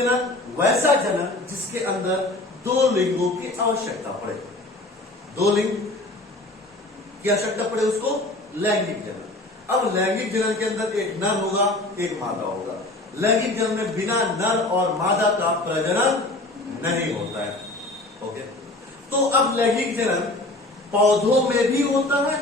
जनन वैसा जनन जिसके अंदर दो लिंगों की आवश्यकता पड़े। दो लिंग की आवश्यकता पड़े उसको लैंगिक जनन। अब लैंगिक जनन के अंदर एक नर होगा, एक मादा होगा। लैंगिक जनन में बिना नर और मादा का प्रजनन नहीं होता है। ओके, तो अब लैंगिक जनन पौधों में भी होता है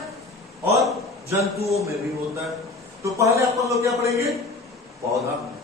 और जंतुओं में भी होता है। तो पहले अपन लोग क्या पढ़ेंगे? पौधा में।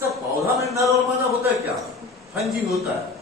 सर पौधा में नर और मादा होता है क्या? हाँ जी होता है।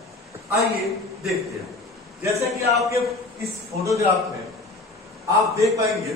आइए देखते हैं। जैसे कि आपके इस फोटोग्राफ में आप देख पाएंगे,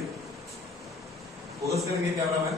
फोकस करेंगे कैमरा मैन,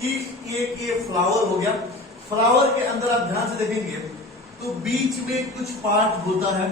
कि ये फ्लावर हो गया। फ्लावर के अंदर आप ध्यान से देखेंगे तो बीच में कुछ पार्ट होता है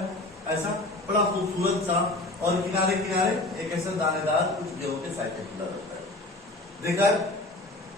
ऐसा बड़ा खूबसूरत सा, और किनारे किनारे एक ऐसा दानेदार कुछ गेहूं के साइकिल खुला रहता है। देखा है?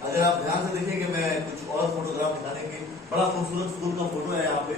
अगर आप ध्यान से देखेंगे, मैं कुछ और फोटोग्राफ दिखाने के, बड़ा खूबसूरत फूल का फोटो है यहाँ पे।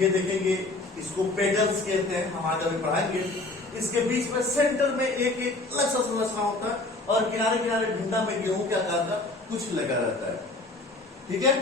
ये देखेंगे, इसको पेटल्स कहते हैं, हम आज अभी पढ़ाएंगे। इसके बीच में सेंटर में एक एक अलग सा संरचना होता है, और किनारे किनारे ढूंढा में गेहूं के आकार का कुछ लगा रहता है। ठीक है,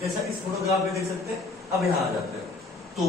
जैसा इस फोटोग्राफ में देख सकते हैं। अब यहां आ जाते हैं, तो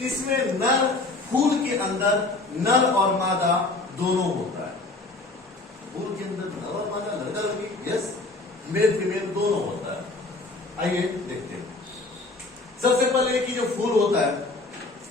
इसमें नर, फूल के अंदर नर और मादा दोनों होता है। फूल के अंदर नर और मादा, लड़का लड़की, यस, मेल फीमेल दोनों होता है। आइए देखते हैं। सबसे पहले कि जो फूल होता है,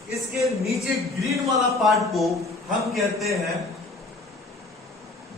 इसके नीचे ग्रीन वाला पार्ट को हम कहते हैं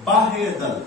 बाह्य दल।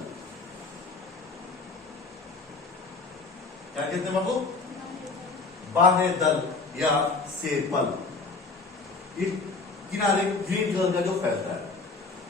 क्या कहते हैं बाबू? बाह्य दल या सेपल। किनारे ग्रीन कलर का जो फैलता है,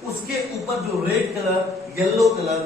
उसके ऊपर जो रेड कलर, येलो कलर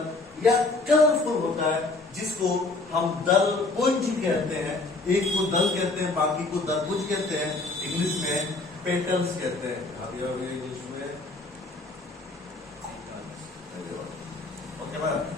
या कलरफुल होता है, जिसको हम दल पुंज कहते हैं। एक को दल कहते हैं, बाकी को दलपुंज कहते हैं। इंग्लिश में पेटल्स कहते हैं। इंग्लिश में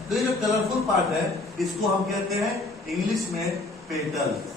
तो ये जो कलरफुल पार्ट है, इसको हम कहते हैं इंग्लिश में पेटल्स,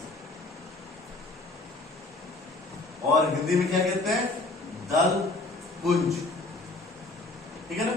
और हिंदी में क्या कहते हैं? दल पुंज। ठीक है ना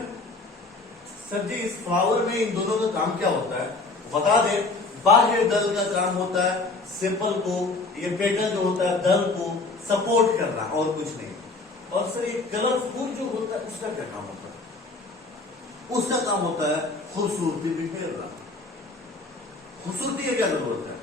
सर जी? इस फ्लावर में इन दोनों का काम क्या होता है बता दे। बाह्य दल का काम होता है सेपल को, ये पेटल जो होता है दल को सपोर्ट करना, और कुछ नहीं। और सर ये कलरफुल जो होता है उसका क्या काम होता है? उसका काम होता है खूबसूरती बिखेरना। खूबसूरती की क्या जरूरत है?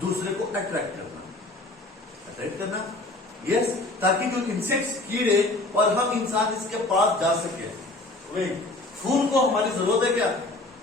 दूसरे को अट्रैक्ट करना। अट्रैक्ट करना, यस, ताकि जो इंसेक्ट्स, कीड़े और हम इंसान इसके पास जा सके। फूल को हमारी जरूरत है क्या?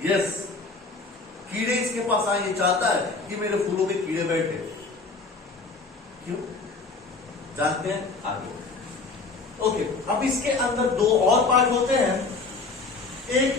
यस, कीड़े इसके पास आए, ये चाहता है कि मेरे फूलों के कीड़े बैठे। क्यों? जानते हैं आगे। ओके, अब इसके अंदर दो और पार्ट होते हैं। एक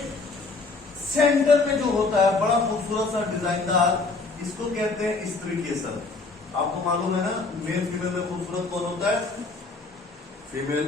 सेंटर में जो होता है बड़ा खूबसूरत सा डिजाइनदार, इसको कहते हैं स्त्री केसर। आपको मालूम है ना, मेल फीमेल में खूबसूरत कौन होता है? फीमेल।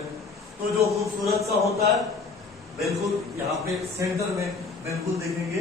तो जो खूबसूरत सा होता है, बिल्कुल यहाँ पे सेंटर में बिल्कुल देखेंगे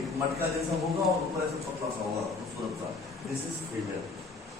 एक मटका जैसा होगा, और ऊपर ऐसे पतला सा होगा खूबसूरत सा, दिस इज फीमेल।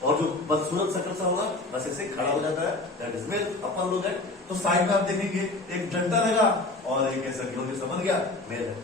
और जो बदसूरत शक्ल सा होगा, बस ऐसे खड़ा हो जाता है, दैट इज मेल। अपन लोग है तो साइड में आप देखेंगे एक डंडा लगा और एक ऐसा गेहूं जैसा बन गया, मेल है।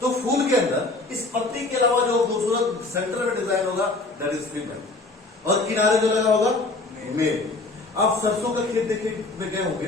तो फूल के अंदर इस पत्ती के अलावा जो खूबसूरत सेंटर में डिजाइन होगा, दैट इज फीमेल, और किनारे जो लगा होगा मेल। आप सरसों का खेत देखने में गए होंगे,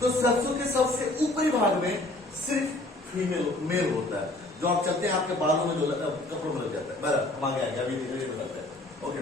तो सरसों के सबसे ऊपरी भाग में सिर्फ फीमेल, मेल होता है। जो आप चलते हैं आपके बालों में जो कपड़ों में लग जाता है। बराबर, हम आगे आगे अभी धीरे धीरे बताते हैं। ओके,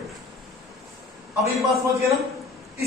अब एक बात समझ गए ना,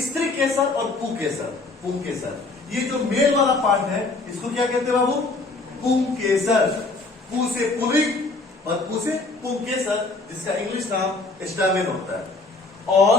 स्त्री केसर और पुंकेसर। पुंकेसर, ये जो मेल वाला पार्ट है, इसको क्या कहते हैं बाबू? पुंकेसर। पू से पुलिंग और पू से पुंकेसर, जिसका इंग्लिश नाम स्टामेन होता है। और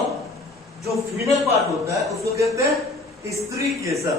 जो फीमेल पार्ट होता है उसको कहते हैं स्त्री केसर,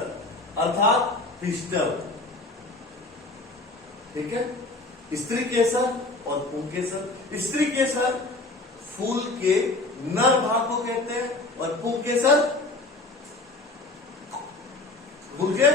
अर्थात पिस्टल। ठीक है, स्त्री केसर और पुंकेसर। स्त्री केसर फूल के नर भाग को कहते हैं, और पुंकेसर फूल के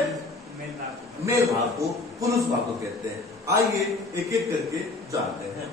मेल भाग को, पुरुष भाग को कहते हैं। आइए एक एक करके जानते हैं।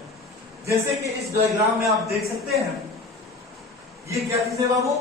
जैसे कि इस डायग्राम में आप देख सकते हैं, ये क्या चीज है बाबू?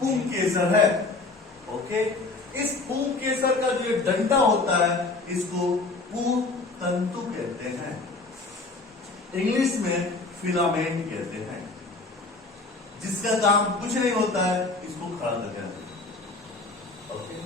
पुंकेसर है। ओके, इस पुंकेसर का जो डंडा होता है, इसको तंतु कहते हैं, इंग्लिश में फिलामेंट कहते हैं, जिसका काम कुछ नहीं होता है, इसको खड़ा कर देते हैं। ओके,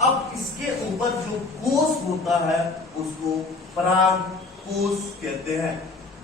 अब इसके ऊपर जो कोष होता है उसको पराग कोष कहते हैं।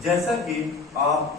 जैसा कि आप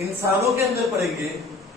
इंसानों के अंदर पढ़ेंगे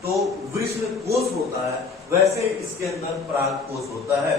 तो वृषण कोष होता है, वैसे इसके अंदर पराग कोष होता है।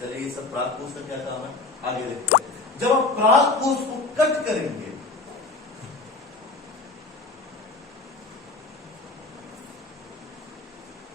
चलिए, ये सब पराग कोष का क्या काम है आगे देखते हैं। जब आप पराग कोष को कट करेंगे,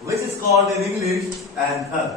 which is called in English anther,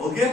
okay,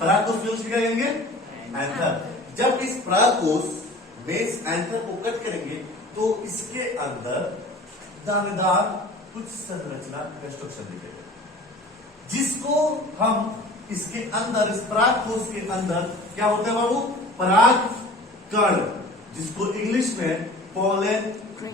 पराग कोष यूज करेंगे एंथर। जब इस पराग कोष में इस एंथर को कट करेंगे तो इसके अंदर दानेदार कुछ संरचना कंस्ट्रक्शन दिखेगा, जिसको हम इसके अंदर, इस पराग कोष के अंदर क्या होता है बाबू, पराग कण, जिसको इंग्लिश में पोलन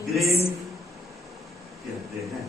ग्रेन कहते हैं।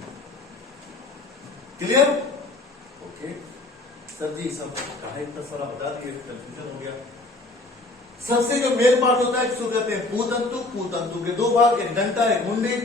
क्लियर? ओके सर जी, सब कहा इतना सारा बता दिए, कंफ्यूजन हो गया। सबसे जो मेन पार्ट होता है जिसको कहते हैं पूतंतु। पूतंतु के दो भाग, एक डंटा एक मुंडी।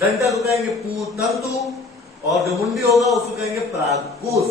डंटा को कहेंगे पूतंतु और जो मुंडी होगा उसको कहेंगे परागकोश।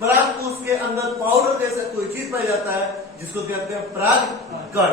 परागकोश के अंदर पाउडर जैसा कोई चीज पाया जाता है जिसको कहते हैं परागकण।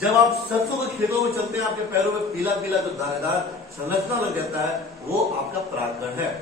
जब आप सरसों के खेतों में चलते हैं, आपके पैरों में पीला पीला जो दानेदार संरचना लग जाता है, वो आपका परागकण है।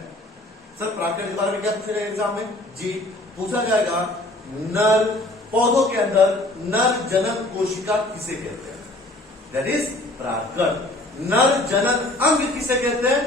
सर परागकण के बारे में क्या पूछेगा एग्जाम में? जी, पूछा जाएगा नर पौधों के अंदर नर जनन कोशिका किसे कहते हैं? दैट इज परागकण। नर जनन अंग किसे कहते हैं?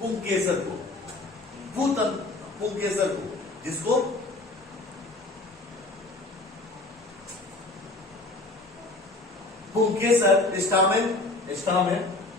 पुंकेसर को, पुंकेसर को, जिसको पुंकेसर स्टामेन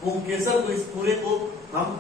पुंकेसर को, इस पूरे को हम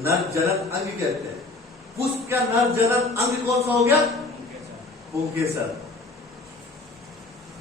नर जनन अंग कहते हैं। पुष्प का नर जनन अंग कौन सा हो गया? पुंकेसर।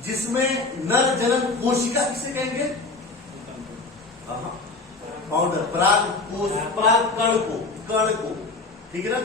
जिसमें नर जनन कोशिका किसे कहेंगे? पाउडर, पराग कोश, पराग कण को, ठीक है ना?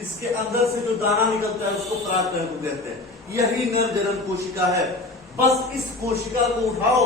इसके अंदर से जो दाना निकलता है उसको परागकण को कहते हैं। यही नर जनन कोशिका है। बस इस कोशिका को उठाओ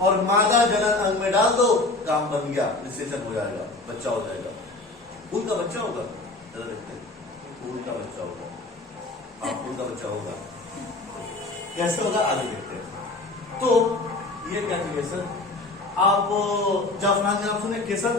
और मादा जनन अंग में डाल दो, काम बन गया, निषेचन हो जाएगा, बच्चा हो जाएगा। फूल का बच्चा होगा, जरा देखते हैं, फूल का बच्चा होगा, फूल का बच्चा होगा, कैसे होगा आगे देखते हैं। तो ये क्या चाहिए सर? आप जाफरान के नाम सुने, केसर?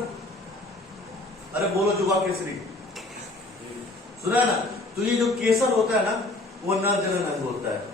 अरे बोलो जुबा केसरी, सुना है ना? तो ये जो केसर होता है ना, वो नर जनन अंग होता है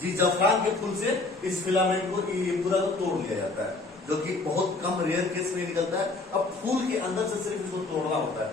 जी। जाफरान के फूल से इस फिलामेंट को, ये पूरा को तोड़ लिया जाता है, जो कि बहुत कम रेयर केस में निकलता है। अब फूल के अंदर से सिर्फ इसको तोड़ना होता है,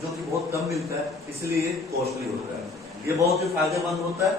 जो कि बहुत कम मिलता है, इसलिए कॉस्टली होता है। ये बहुत ही फायदेमंद होता है,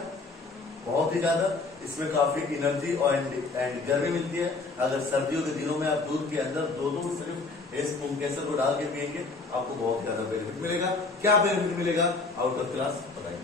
बहुत ही ज्यादा। इसमें काफी एनर्जी और एंड गर्मी मिलती है। अगर सर्दियों के दिनों में आप दूध के अंदर दो सिर्फ इस पुंकेसर को डाल के पिएंगे, आपको बहुत ज्यादा बेनिफिट मिलेगा। क्या बेनिफिट मिलेगा? आउट ऑफ क्लास बताइए।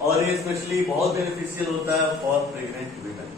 और ये स्पेशली बहुत बेनिफिशियल होता है for pregnant women.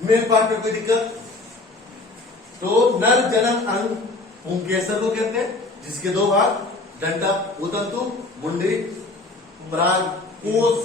Main part में कोई दिक्कत? तो नर जनन अंग पुंकेसर को कहते हैं, जिसके दो भाग, डंटा पूतंतु, मुंडी, परागकोश।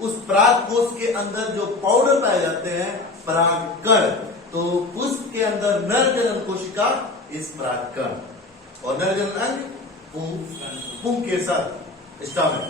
उस परागकोश के अंदर जो पाउडर पाए जाते हैं परागकण। तो पुष्प के अंदर नर जनन कोशिका इस परागकण, और नर जनन अंग पुंकेसर stamen.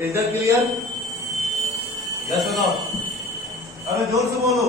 Is that clear? Yes और नो? अरे जोर से बोलो।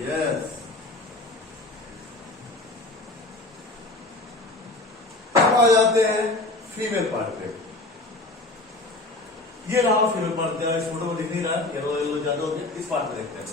यस। आ जाते हैं फीमेल पार्ट पे। ये रहा फीमेल पार्ट, इस फोटो में दिख नहीं रहा, येलो येलो ज्यादा हो गया। इस पार्ट में देखते हैं।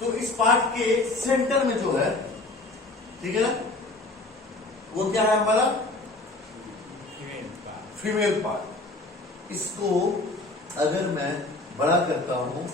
तो इस पार्ट के सेंटर में जो है, ठीक है ना, वो क्या है हमारा? Female part. इसको अगर मैं बड़ा करता हूं,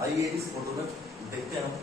आइए इस फोटो में देखते हैं।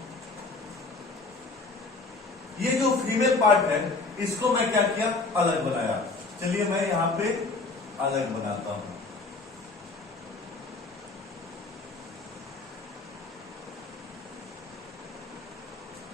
ये जो फीमेल पार्ट है, इसको मैं क्या किया? अलग बनाया। चलिए मैं यहां पे अलग बनाता हूं।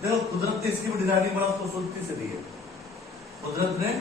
देखो कुदरत ने इसकी भी डिजाइनिंग बड़ा खूबसूरती से दी है। कुदरत ने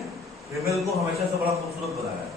फीमेल को हमेशा से बड़ा खूबसूरत बनाया है।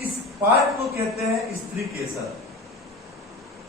इस पार्ट को कहते हैं स्त्री केसर।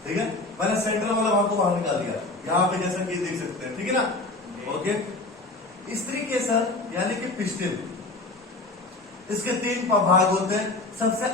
ठीक है, मैंने सेंटर वाला भाग को बाहर निकाल दिया, यहां पे जैसा कि देख सकते हैं, ठीक है ना। ओके, स्त्री केसर यानी कि पिस्टिल, इसके 3 भाग होते हैं। सबसे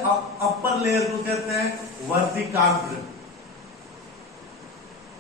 अपर लेयर को कहते हैं वर्तिकाग्र।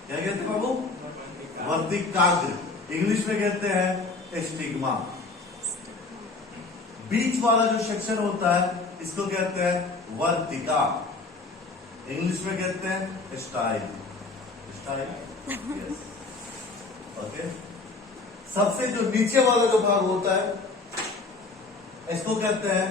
क्या कहते हैं बाबू? वर्तिकाग्र। इंग्लिश में कहते हैं स्टिग्मा। बीच वाला जो सेक्शन होता है इसको कहते हैं वर्तिका, इंग्लिश में कहते हैं स्टाइल। Yes, okay. सबसे जो नीचे वाला जो भाग होता है इसको कहते हैं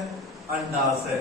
अंडाशय,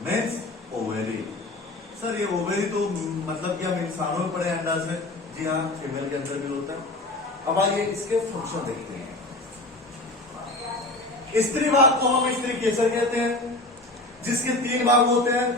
मीन्स ओवेरी। सर ये ओवेरी तो मतलब कि हम इंसानों में पड़े अंडाशय? जी हाँ, फीमेल के अंदर भी होता है। अब आइए इसके फंक्शन देखते हैं। स्त्री भाग को हम स्त्री केसर कहते हैं, जिसके 3 भाग होते हैं।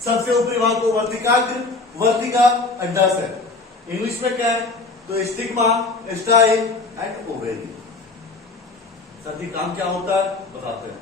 सबसे ऊपरी भाग को वर्तिकाग्र, वर्तिका, अंडाशय। इंग्लिश में क्या है? तो स्टिग्मा, स्टाइल एंड ओवेरी। सभी काम क्या होता है बताते हैं।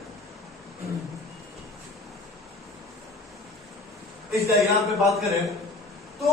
इस डायग्राम पे बात करें तो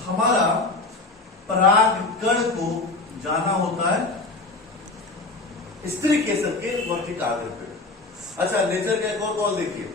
हमारा परागकण को जाना होता है स्त्री केसर के वर्तिकाग्र पे। अच्छा, नेचर का एक और कॉल देखिए,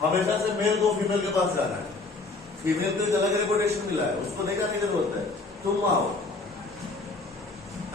हमेशा से मेल को फीमेल के पास जाना है। फीमेल को एक अलग रेपुटेशन मिला है, उसको नहीं जाने की जरूरत है, तुम आओ,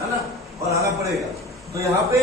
है ना, और आना पड़ेगा। तो यहां पे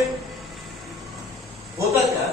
होता क्या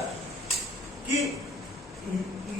कि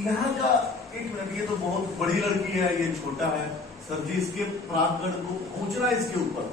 यहां का, एक मिनट, ये तो बहुत बड़ी लड़की है, ये छोटा है सर जी, इसके परागकण को पहुंचना है इसके ऊपर,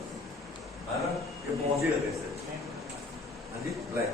है ना, ये पहुंचेगा कैसे? हाँ जी, राइट।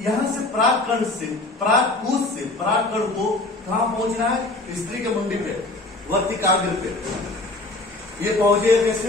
यहां से परागकण से, परागकूज से परागकण को कहां पहुंचना है? स्त्री के मुंडी पे, वर्तिकाग्र पे। ये पहुंचेगा कैसे?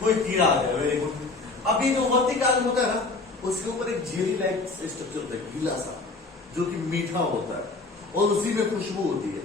कोई कीड़ा आ जाए, वेरी गुड। अभी जो वर्तिकाग्र होता है ना, उसके ऊपर एक जेली लाइक स्ट्रक्चर होता है, गीला सा, जो कि मीठा होता है और उसी में खुशबू होती है।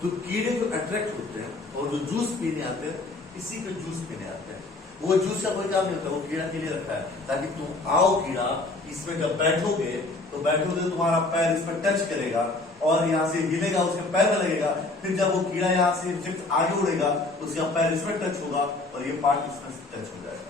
तो कीड़े जो अट्रैक्ट होते हैं और जो जूस पीने आते हैं, इसी का जूस पीने आते हैं। वो जूस का कोई काम नहीं होता, वो कीड़ा के लिए रखा है ताकि तुम आओ कीड़ा, इसमें जब बैठोगे तो तुम्हारा पैर इस पर टच करेगा और यहाँ से हिलेगा, उसके पैर में लगेगा। फिर जब वो कीड़ा यहाँ से जब आगे उड़ेगा, उसका पैर इसमें टच होगा और ये पार्ट इसमें टच हो जाएगा।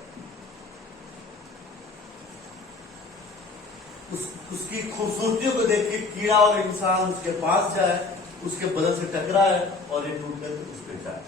उसकी खूबसूरतियों को देख के कीड़ा और इंसान उसके पास जाए, उसके बदन से टकराए और ये टूट कर उस पर जाए।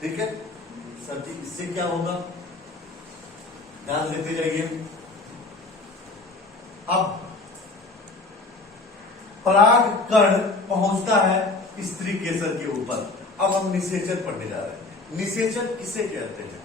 ठीक है सर जी, इससे क्या होगा? ध्यान देते जाइए। अब परागकण पहुंचता है स्त्री केसर के ऊपर। अब हम निषेचन पढ़ने जा रहे हैं। निषेचन किसे कहते हैं?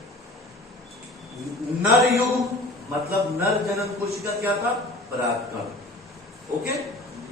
नर युग मतलब नर जनन कोशिका क्या था? परागकण। ओके,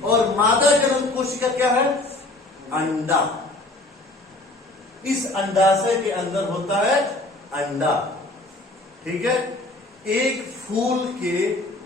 और मादा जनन कोशिका क्या है? अंडा। इस अंडाशय के अंदर होता है अंडा। ठीक है, एक फूल के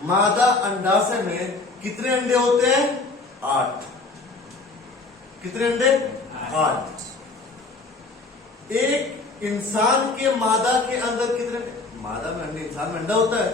मादा अंडाशय में कितने अंडे होते हैं? 8। कितने अंडे? 8। एक इंसान के मादा के अंदर कितने अंडे? मादा में अंडे, इंसान में अंडा होता है?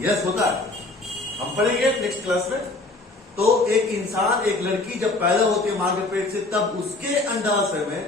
यस, होता है। हम पढ़ेंगे नेक्स्ट क्लास में। तो एक इंसान, एक लड़की जब पैदा होती है मां के पेट से, तब उसके अंडाशय में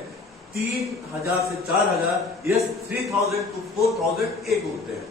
3000 से 4000, यस 3000 to 4000 एग होते हैं।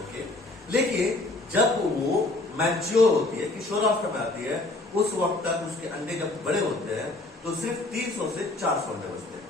ओके, लेकिन जब वो मैच्योर होती है, किशोरावस्था में आती है, उस वक्त तक उसके अंडे जब बड़े होते हैं तो सिर्फ 300 से 400 अंडे बचते हैं।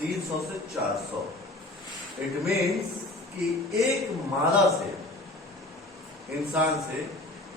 300 से 400। इट मीन्स कि एक मादा से, इंसान से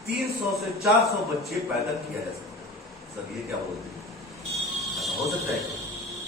300 से 400 बच्चे पैदा किया जा सकता है। सर ये क्या बोलते हैं? ऐसा हो सकता है?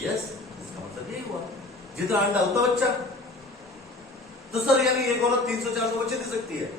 यस, इसका मतलब यही हुआ, जितना अंडा उतना बच्चा। तो सर यानी एक औरत 300-400 बच्चे दे सकती है?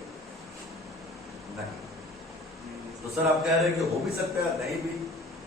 नहीं। तो सर आप कह रहे हैं कि हो भी सकता है, नहीं भी,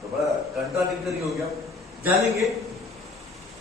तो बड़ा कंट्राडिक्टरी हो गया। जानेंगे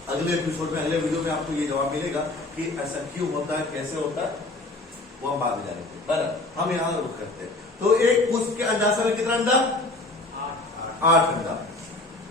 अगले एपिसोड में, अगले वीडियो में आपको ये जवाब मिलेगा कि ऐसा क्यों होता है, कैसे होता है, वो हम बाद में जानेंगे। पर हम यहां रुक करते हैं। तो एक पुष्प के अंडाशय में कितना अंडा? 8 अंडा।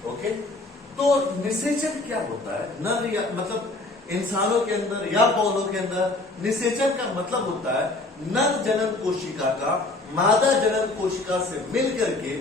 ओके, तो निषेचन क्या होता है? नर या मतलब इंसानों के अंदर या पौधों के अंदर निषेचन का मतलब होता है नर जनन कोशिका का मादा जनन कोशिका से मिलकर के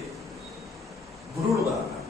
भ्रूण बनाना।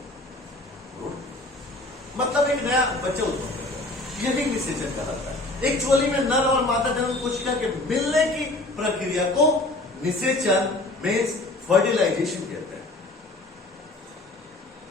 मतलब एक नया बच्चा उत्पन्न करना, यही निषेचन कहलाता है। एक्चुअली में नर और मादा जनन कोशिका के मिलने की प्रक्रिया को निषेचन मीन्स फर्टिलाइजेशन कहते हैं।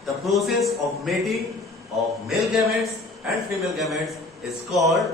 The process of mating of male gametes and female gametes is called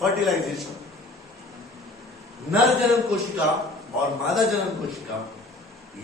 fertilization। नर जनन कोशिका और मादा जनन कोशिका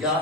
या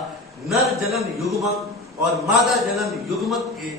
नर जनन युग्मक और मादा जनन युग्मक के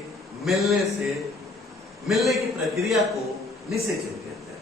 मिलने की प्रक्रिया को निषेचन कहते हैं।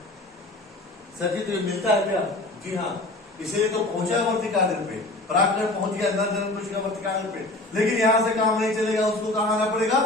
सर जी तो ये मिलता है क्या? जी हाँ, इसीलिए तो पहुंचा वर्तिकाग्र पे, परागकण पहुंच गया नर जनन कोशिका वर्तिकाग्र पे, लेकिन यहां से काम नहीं चलेगा, उसको कहां आना पड़ेगा?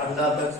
अंडा तक।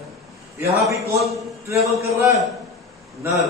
यहां भी कौन ट्रेवल कर रहा है? नर।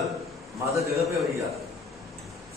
मादा जगह पे वही आता है,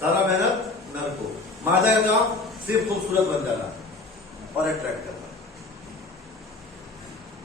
सारा मेहनत नर को, मादा का काम सिर्फ खूबसूरत बन जाना और अट्रैक्ट करना।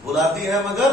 बुलाती है मगर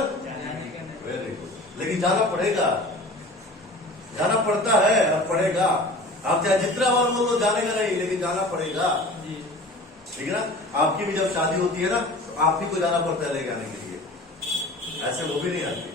वेरी गुड, लेकिन जाना पड़ेगा, जाना पड़ता है और पड़ेगा। आप चाहे जितना बार बोलो जाने का नहीं, लेकिन जाना पड़ेगा, ठीक है ना? आपकी भी जब शादी होती है ना, तो आप ही को जाना पड़ता है ले जाने के लिए, ऐसे वो भी नहीं आती।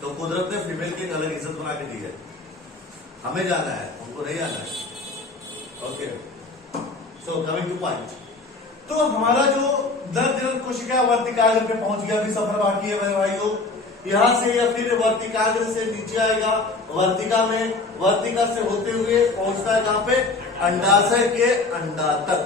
तो कुदरत ने फीमेल की एक अलग इज्जत बना के दी है, हमें जाना है, उनको नहीं आना है। Okay, so coming two point, तो हमारा जो नर जनन कोशिका वर्तिकाग्र पे पहुंच गया, अभी सफर बाकी है मेरे भाइयों। यहां से या फिर वर्तिकाग्र से नीचे आएगा, वर्तिका में, वर्तिका से होते हुए पहुंचता है कहां पे? अंडाशय के अंडा तक।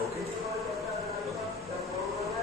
ओके,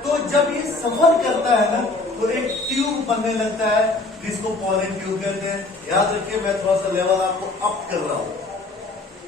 तो जब ये सफर करता है ना, तो एक ट्यूब बनने लगता है जिसको पॉलन ट्यूब कहते हैं। याद रखिए, मैं थोड़ा सा लेवल आपको अप कर रहा हूं,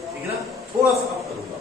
ठीक है ना? थोड़ा सा अप करूंगा।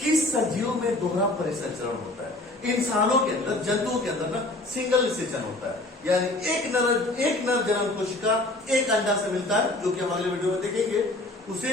किस सजीव में दोहरा परिसंचरण होता है? इंसानों के अंदर, जंतुओं के अंदर ना सिंगल निषेचन होता है, यानी एक नर जनन कोशिका एक अंडा से मिलता है, जो कि हम अगले वीडियो में देखेंगे, उसे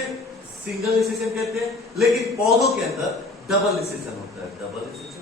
सिंगल निषेचन कहते हैं। लेकिन पौधों के अंदर डबल निषेचन होता है, डबल निषेचन।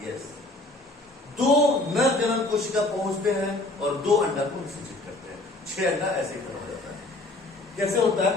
यस, 2 नर जनन कोशिका पहुंचते हैं और 2 अंडा को निषेचित करते हैं, 6 अंडा ऐसे ही खत्म हो जाता है। कैसे होता है?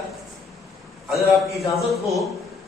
अगर आपकी इजाजत हो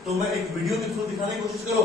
तो मैं एक वीडियो के थ्रू दिखाने की कोशिश करो।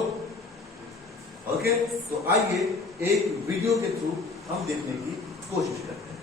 ओके, तो आइए एक वीडियो के थ्रू हम देखने की कोशिश करते हैं।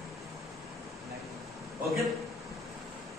ओके,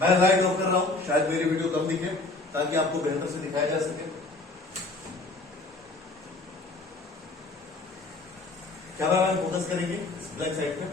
मैं लाइट ऑफ कर रहा हूं, शायद मेरी वीडियो कम दिखे ताकि आपको बेहतर से दिखाया जा सके। कैमरामैन फोकस करेंगे ब्लैक साइड पे।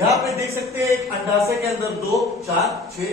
यहां पे देख सकते हैं एक अंडाशय के अंदर 2, 4, 6,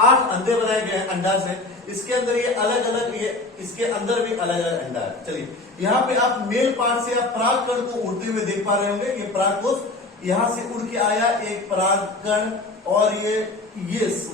8 अंडे बनाए गए हैं अंडाशय। इसके अंदर ये अलग अलग, ये इसके अंदर भी अलग अलग अंडा है। चलिए, यहाँ पे आप मेल पार्ट से आप परागकण को उड़ते हुए देख पा रहे होंगे। ये परागकोश यहां से उड़ के आया, एक परागकण, और ये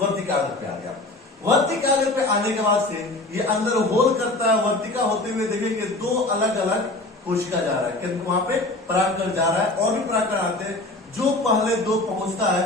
वर्तिकाग्र पे आ गया। वर्तिकाग्र पे आने के बाद से ये अंदर होल करता है, वर्तिका होते हुए देखेंगे 2 अलग अलग कोशिका जा रहा है, किंतु वहां पे परागकण जा रहा है और भी परागकण आते हैं। जो पहले 2 पहुंचता है,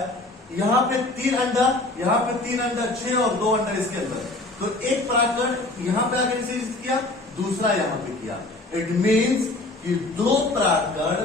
यहाँ पे 3 अंडा, यहाँ पे 3 अंडा, 6 और 2 अंडा इसके अंदर। तो एक परागकण यहाँ पे आगे निषेचित किया, दूसरा यहाँ पे किया। इट मीन्स कि 2 परागकण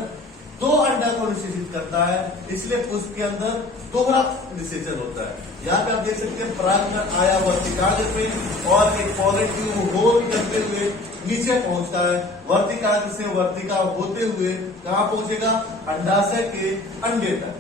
2 अंडा को निषेचित करता है, इसलिए पुष्प के अंदर दोहरा निषेचन होता है। यहाँ पे आप देख सकते हैं परागकण आया वर्तिकाग्र पे और एक पॉलन ट्यूब होल करते हुए नीचे पहुंचता है। वर्तिकाग्र से वर्तिका होते हुए कहां पहुंचेगा? अंडाशय के अंडे तक।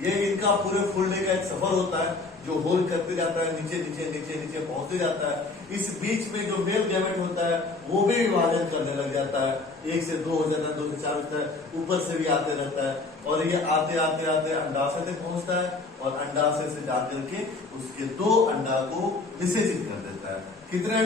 ये इनका पूरे फुल डे का एक सफर होता है, जो होल करते जाता है, नीचे नीचे नीचे नीचे पहुंचते जाता है। इस बीच में जो मेल गैमेट होता है वो भी विभाजन करने लग जाता है, 1 से 2 हो जाता है, 2 से 4 होता है, ऊपर से भी आते रहता है, और ये आते आते आते अंडाशय तक पहुंचता है और अंडाशय से जाकर के उसके 2 अंडा को निषेचित कर देता है। कितने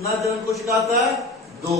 नर जनन कोशिका आता है? 2,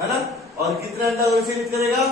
है ना? और कितने अंडा को निषेचित करेगा?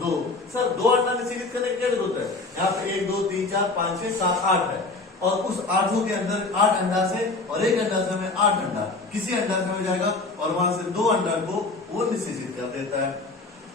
2। सर 2 अंडा निषेचित करने की क्या जरूरत है? यहाँ पे 1, 2, 3, 4, 5, 6, 7, 8 है, और उस 8 के अंदर 8 अंडा से और एक अंडाशय में 8 अंडा किसी अंडाशय में जाएगा और वहां से 2 अंडा को वो निषेचित कर देता है।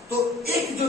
तो एक जो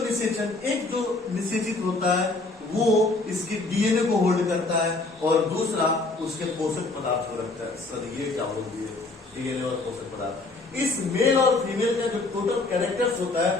निषेचित होता है वो इसके डीएनए को होल्ड करता है और दूसरा उसके पोषक पदार्थ को रखता है। सर ये क्या बोल दिए, डीएनए और पोषक पदार्थ। इस मेल और फीमेल का जो टोटल कैरेक्टर्स होता है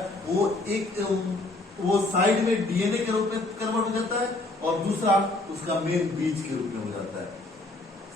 वो साइड में डीएनए के रूप में कन्वर्ट हो जाता है और दूसरा उसका मेन बीज के रूप में हो जाता है।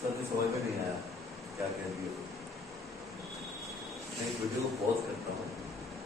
सर जी समझ में नहीं आया क्या कह दिए? मैं इस वीडियो को पॉज करता हूं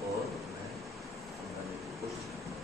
और मैं समझाने की कोशिश करता हूं।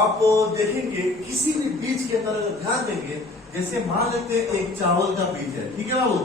आप देखेंगे किसी भी बीज के अंदर अगर ध्यान देंगे, जैसे मान लेते हैं एक चावल का बीज है, ठीक है बाबू,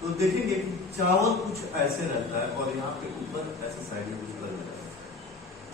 तो देखेंगे कि चावल कुछ ऐसे रहता है और यहाँ पे ऊपर ऐसे साइड में कुछ अलग रहता है।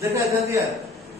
देखा ऐसा दिया है,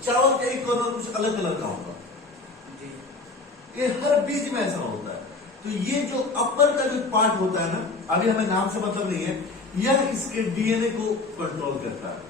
चावल का एक कॉर्नर कुछ अलग अलग का होगा, ये हर बीज में ऐसा होता है। तो ये जो अपर का जो पार्ट होता है ना, अभी हमें नाम से मतलब नहीं है, यह इसके डीएनए को कंट्रोल करता है,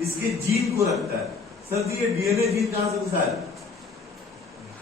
इसके जीन को रखता है। सर जी ये डीएनए जीन कहां से घुसा है?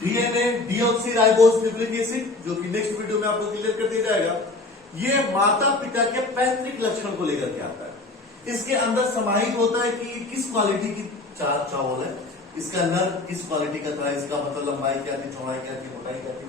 डीएनए डीऑक्सीराइबोस न्यूक्लिक एसिड, जो कि नेक्स्ट वीडियो में आपको क्लियर कर दिया जाएगा। ये माता पिता के पैतृक लक्षण को लेकर के आता है। इसके अंदर समाहित होता है कि किस क्वालिटी की चावल है, इसका नर किस क्वालिटी का था, इसका मतलब लंबाई क्या थी, चौड़ाई क्या थी, मोटाई क्या थी।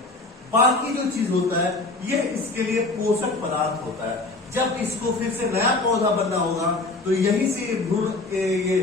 बाकी जो चीज होता है ये इसके लिए पोषक पदार्थ होता है। जब इसको फिर से नया पौधा बनना होगा तो यहीं से ये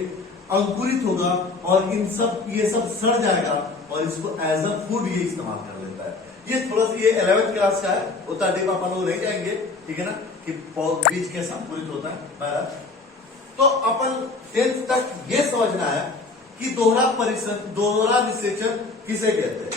अंकुरित होगा और ये सब सड़ जाएगा और इसको एज अ फूड ये इस्तेमाल कर लेता है। ये थोड़ा सा ये 11th क्लास का है, उतना डीप अपन लोग नहीं जाएंगे, ठीक है ना, कि बीज कैसे अंकुरित होता है। बहरहाल तो अपन 10th तक ये समझना है कि दोहरा निषेचन किसे कहते हैं,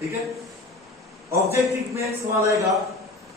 ठीक है। ऑब्जेक्टिव में सवाल आएगा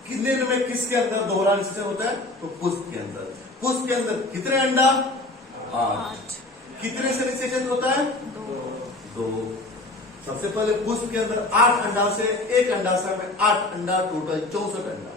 कि निम्न में किसके अंदर दोहरा निषेचन होता है, तो पुष्प के अंदर। पुष्प के अंदर कितने अंडा? 8। कितने से निषेचन होता है? 2। सबसे पहले पुष्प के अंदर 8 अंडा से एक अंडाशय में 8 अंडा, टोटल 64 अंडा।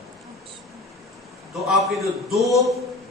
तो आपके जो 2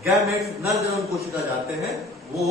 गैमेट्स नर जनन कोशिका जाते हैं वो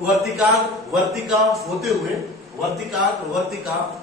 वर्तिका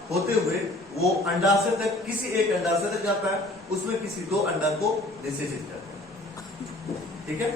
होते हुए वो अंडाशय तक, किसी एक अंडाशय तक जाता है, उसमें किसी 2 अंडा को निषेचित करते हैं, ठीक है,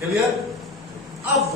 क्लियर। अब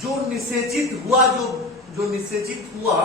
जो निषेचित हुआ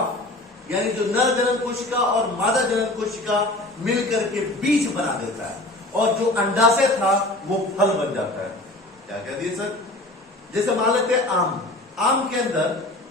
यानी जो नर जनन कोशिका और मादा जनन कोशिका मिलकर के बीज बना देता है और जो अंडाशय था वो फल बन जाता है। क्या कह दिए सर? जैसे मान लेते हैं आम के अंदर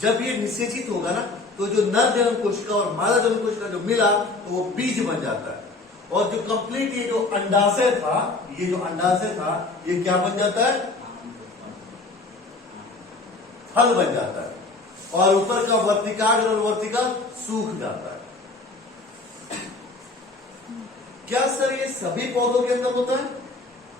जब ये निषेचित होगा ना, तो जो नर जनन कोशिका और मादा जनन कोशिका जो मिला तो वो बीज बन जाता है और जो कंप्लीट ये जो अंडाशय था ये क्या बन जाता है? फल बन जाता है और ऊपर का वर्तिकाग्र और वर्तिका सूख जाता है। क्या सर ये सभी पौधों के अंदर होता है?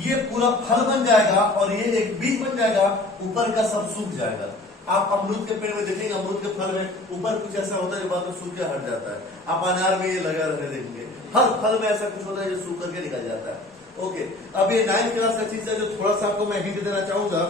ये पूरा फल बन जाएगा और ये एक बीज बन जाएगा, ऊपर का सब सूख जाएगा। आप अमरूद के पेड़ में देखेंगे, अमरूद के फल में ऊपर कुछ ऐसा होता है जो बाद में सूख के हट जाता है। आप अनार में ये लगा रखे देखेंगे, हर फल में ऐसा कुछ होता है जो सूख करके निकल जाता है। ओके, अब ये 9th क्लास का चीज है जो थोड़ा सा आपको मैं हिंट देना चाहूंगा।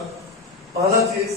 पहला चीज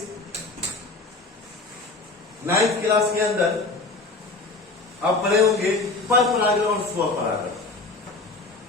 9th क्लास के अंदर आप पढ़े होंगे पर परागण और स्वपरागण।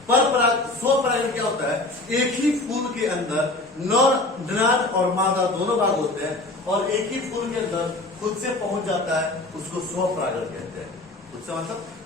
स्वपरागण क्या होता है? एक ही फूल के अंदर नर और मादा दोनों भाग होते हैं और एक ही फूल के अंदर खुद से पहुंच जाता है, उसको स्वपरागण कहते हैं। खुद से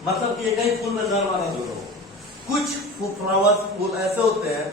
मतलब कि एक ही फूल में नर मादा दोनों हो। कुछ फूल ऐसे होते हैं,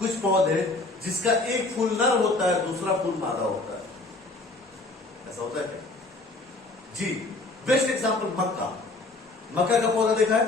कुछ पौधे जिसका एक फूल नर होता है, दूसरा फूल मादा होता है। ऐसा होता है जी। बेस्ट एग्जांपल मक्का का पौधा देखा है,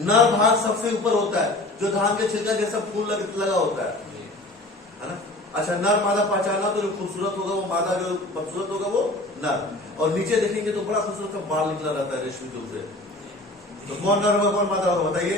नर भाग सबसे ऊपर होता है, जो धान के छिलका जैसा फूल लगा होता है ना। अच्छा, नर मादा पहचाना तो जो खूबसूरत होगा वो मादा, जो बदसूरत होगा वो नर। और नीचे देखेंगे तो बड़ा खूबसूरत सा बाल निकला रहता है रेशमी दूध से। तो कौन नर होगा कौन मादा होगा बताइए?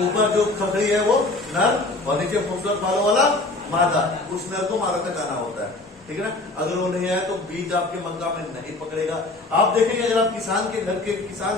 ऊपर जो खखड़ी है वो नर और नीचे खूबसूरत बालों वाला मादा, उस नर को मादा तक आना होता है, ठीक है ना। अगर वो नहीं आया तो बीज आपके मक्का में नहीं पकड़ेगा। आप देखेंगे अगर आप किसान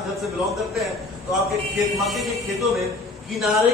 घर से बिलोंग करते हैं तो आपके मक्के के खेतों में किनारे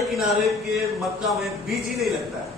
के मक्का में बीज ही नहीं लगता है,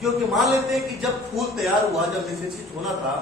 क्योंकि मान लेते हैं कि जब फूल तैयार हुआ, जब निषेचित होना था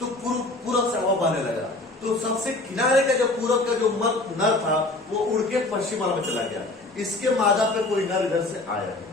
तो पूरब से हवा बहने लगा, तो सबसे किनारे का जो पूरब का जो नर था वो उड़ के पश्चिम वाला में चला गया। इसके मादा पे कोई नर इधर से आया नहीं,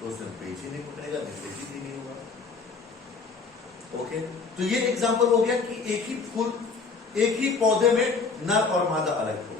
तो उसने पेज ही नहीं पकड़ेगा, निषेचित ही नहीं होगा। ओके, तो ये एग्जांपल हो गया कि एक ही पौधे में नर और मादा अलग हो।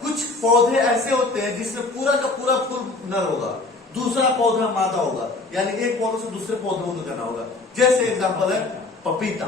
कुछ पौधे ऐसे होते हैं जिसमें पूरा का पूरा फूल नर होगा, दूसरा पौधा मादा होगा, यानी एक पौधे से दूसरे पौधे को करना होगा। जैसे एग्जांपल है पपीता।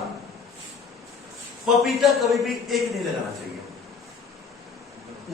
पपीता कभी भी एक नहीं लगाना चाहिए,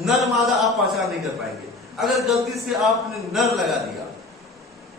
नर मादा आप पहचान नहीं कर पाएंगे। अगर गलती से आपने नर लगा दिया,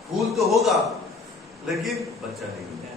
फूल तो होगा लेकिन बच्चा नहीं होगा,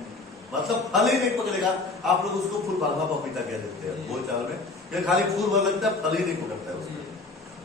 मतलब फल ही नहीं पकड़ेगा। आप लोग उसको फूल बाघा पपीता कह देते हैं बोलचाल में, या खाली फूल भर लगता है, फल ही नहीं पकड़ता है उसमें।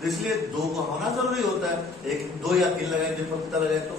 तो इसलिए दो को होना जरूरी होता है, एक 2 या 3 लगाए, जो पपीता लगाए तो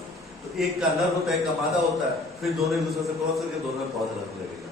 एक का नर होता है, एक का मादा होता है, फिर दोनों एक दूसरे से क्रॉस करके दोनों में पौधा लगेगा।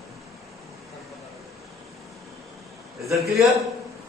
Is that clear?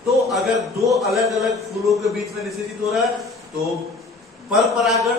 तो अगर 2 अलग अलग फूलों के बीच में निषेचित हो रहा है तो पर परागण,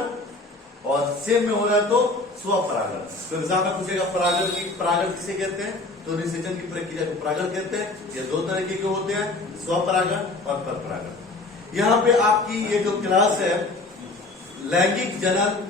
और सेम में हो रहा है तो स्वपरागण। तो एग्जाम में पूछेगा परागण किसे कहते हैं, तो निषेचन की प्रक्रिया को परागण कहते हैं। ये 2 तरीके के होते हैं, स्वपरागण और पर परागण। यहां पे आपकी ये जो क्लास है लैंगिक जनन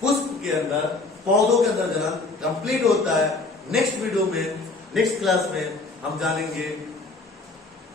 पुष्प के अंदर, पौधों के अंदर जनन कंप्लीट होता है। नेक्स्ट वीडियो में, नेक्स्ट क्लास में हम जानेंगे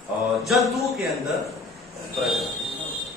जंतुओं के अंदर प्रजनन,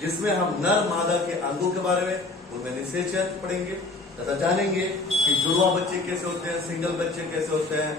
जिसमें हम नर मादा के अंगों के बारे में, उनमें निषेचन पढ़ेंगे तथा जानेंगे कि जुड़वा बच्चे कैसे होते हैं, सिंगल बच्चे कैसे होते हैं,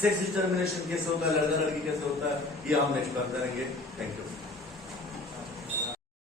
सेक्स डिटर्मिनेशन कैसे होता है, लड़का लड़की कैसे होता है। ये हम नेक्स्ट बात करेंगे। Thank you.